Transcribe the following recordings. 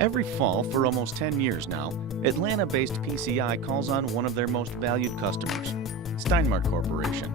Every fall for almost 10 years now, Atlanta-based PCI calls on one of their most valued customers, Stein Mart Corporation.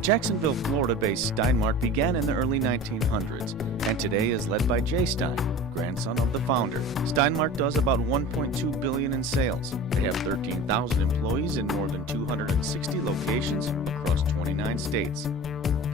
Jacksonville, Florida-based Stein Mart began in the early 1900s and today is led by Jay Stein, grandson of the founder. Stein Mart does about $1.2 billion in sales. They have 13,000 employees in more than 260 locations across 29 states.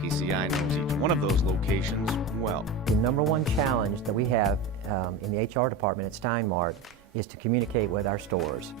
PCI knows each one of those locations well. The number one challenge that we have in the HR department at Stein Mart is to communicate with our stores.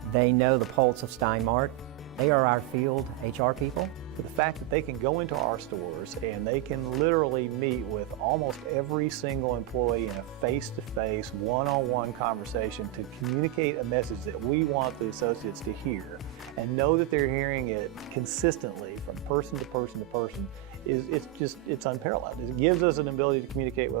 They know the pulse of Stein Mart. They are our field HR people. The fact that they can go into our stores and they can literally meet with almost every single employee in a face-to-face, one-on-one conversation to communicate a message that we want the associates to hear and know that they're hearing it consistently from person to person to person it's unparalleled. It gives us an ability to communicate with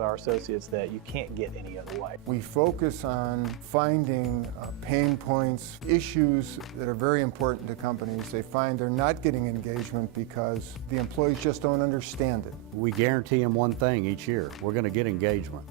our associates that you can't get any other way. We focus on finding pain points, issues that are very important to companies. They find they're not getting engagement because the employees just don't understand it. We guarantee them one thing each year: we're going to get engagement.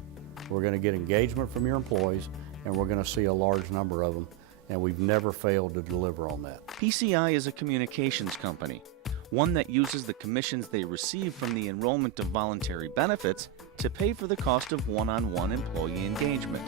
We're going to get engagement from your employees, and we're going to see a large number of them, and we've never failed to deliver on that. PCI is a communications company, one that uses the commissions they receive from the enrollment of voluntary benefits to pay for the cost of one-on-one employee engagement.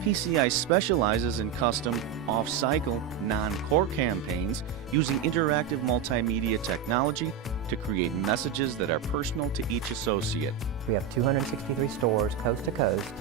PCI specializes in custom, off-cycle, non-core campaigns using interactive multimedia technology to create messages that are personal to each associate. We have 263 stores coast to coast,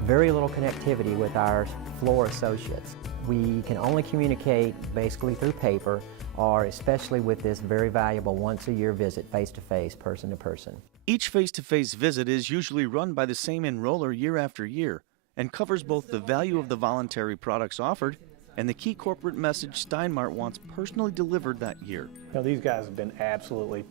very little connectivity with our floor associates. We can only communicate basically through paper, or especially with this very valuable once-a-year visit, face-to-face, person-to-person. Each face-to-face visit is usually run by the same enroller year after year and covers both the value of the voluntary products offered and the key corporate message Stein Mart wants personally delivered that year. You know, these guys have been absolutely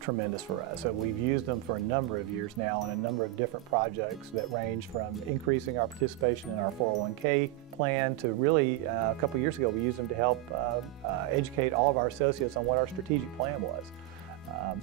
tremendous for us. So we've used them for a number of years now on a number of different projects that range from increasing our participation in our 401k plan to really, a couple of years ago, we used them to help educate all of our associates on what our strategic plan was.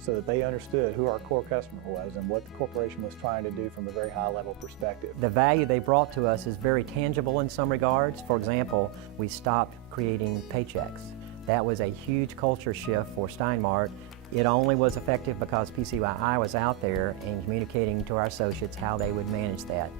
So that they understood who our core customer was and what the corporation was trying to do from a very high level perspective. The value they brought to us is very tangible in some regards. For example, we stopped creating paychecks. That was a huge culture shift for Stein Mart. It only was effective because PCI was out there and communicating to our associates how they would manage that.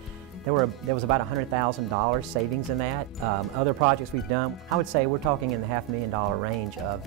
There was about $100,000 savings in that. Other projects we've done, I would say we're talking in the $500,000 range of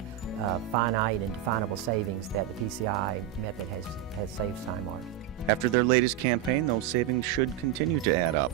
finite and definable savings that the PCI method has saved Stein Mart. After their latest campaign, those savings should continue to add up.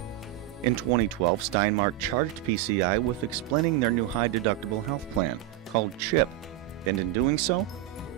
In 2012, Stein Mart charged PCI with explaining their new high-deductible health plan called CHIP, and in doing so,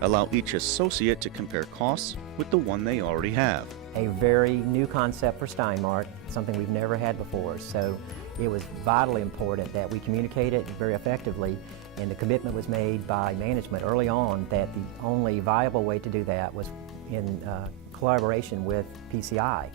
allow each associate to compare costs with the one they already have. A very new concept for Stein Mart, something we've never had before, so it was vitally important that we communicate it very effectively, and the commitment was made by management early on that the only viable way to do that was in collaboration with PCI.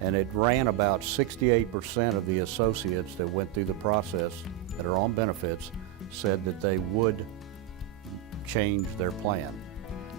And it ran about 68% of the associates that went through the process that are on benefits said that they would change their plan.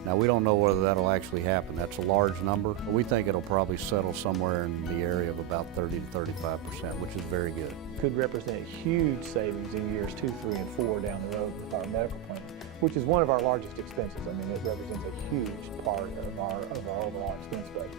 Now, we don't know whether that'll actually happen. That's a large number. We think it'll probably settle somewhere in the area of about 30 to 35%, which is very good. Could represent huge savings in years 2, 3, and 4 down the road with our medical plan, which is one of our largest expenses. I mean, it represents a huge part of our overall expense budget.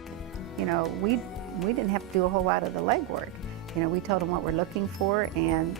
You know, we didn't have to do a whole lot of the legwork. You know, we told them what we're looking for, and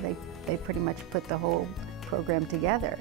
they pretty much put the whole program together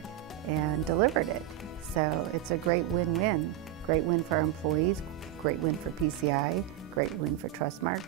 and delivered it. So it's a great win-win. Great win for our employees, great win for PCI, great win for Trustmark,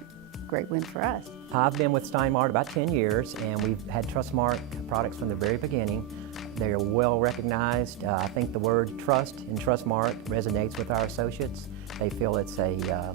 great win for us. I've been with Stein Mart about 10 years, and we've had Trustmark products from the very beginning. They are well recognized. I think the word trust in Trustmark resonates with our associates. They feel it's a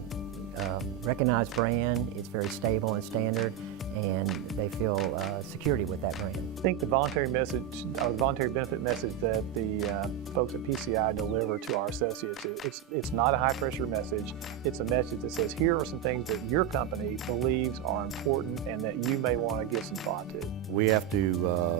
recognized brand, it's very stable and standard, and they feel security with that brand. I think the voluntary message, or the voluntary benefit message that the folks at PCI deliver to our associates, it's not a high-pressure message. It's a message that says, here are some things that your company believes are important and that you may want to give some thought to. We have to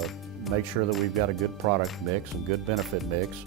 make sure that we've got a good product mix and good benefit mix,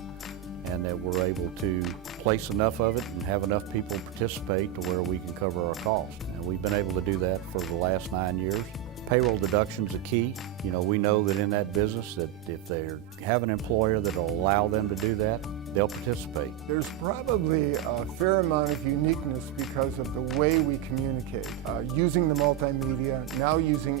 and that we're able to place enough of it and have enough people participate to where we can cover our costs. And we've been able to do that for the last 9 years. payroll deduction's a key. You know, we know that in that business that if they have an employer that'll allow them to do that, they'll participate. There's probably a fair amount of uniqueness because of the way we communicate. Using the multimedia, now using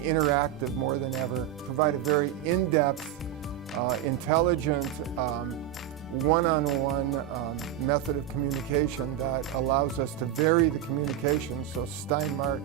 interactive more than ever, provide a very in-depth, intelligent, one-on-one method of communication that allows us to vary the communication so Stein Mart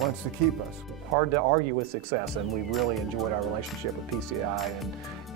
wants to keep us. Hard to argue with success, and we really enjoyed our relationship with PCI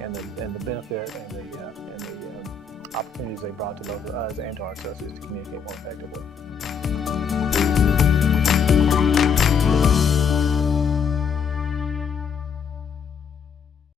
and the benefit and the opportunities they brought to both us and to our associates to communicate more effectively.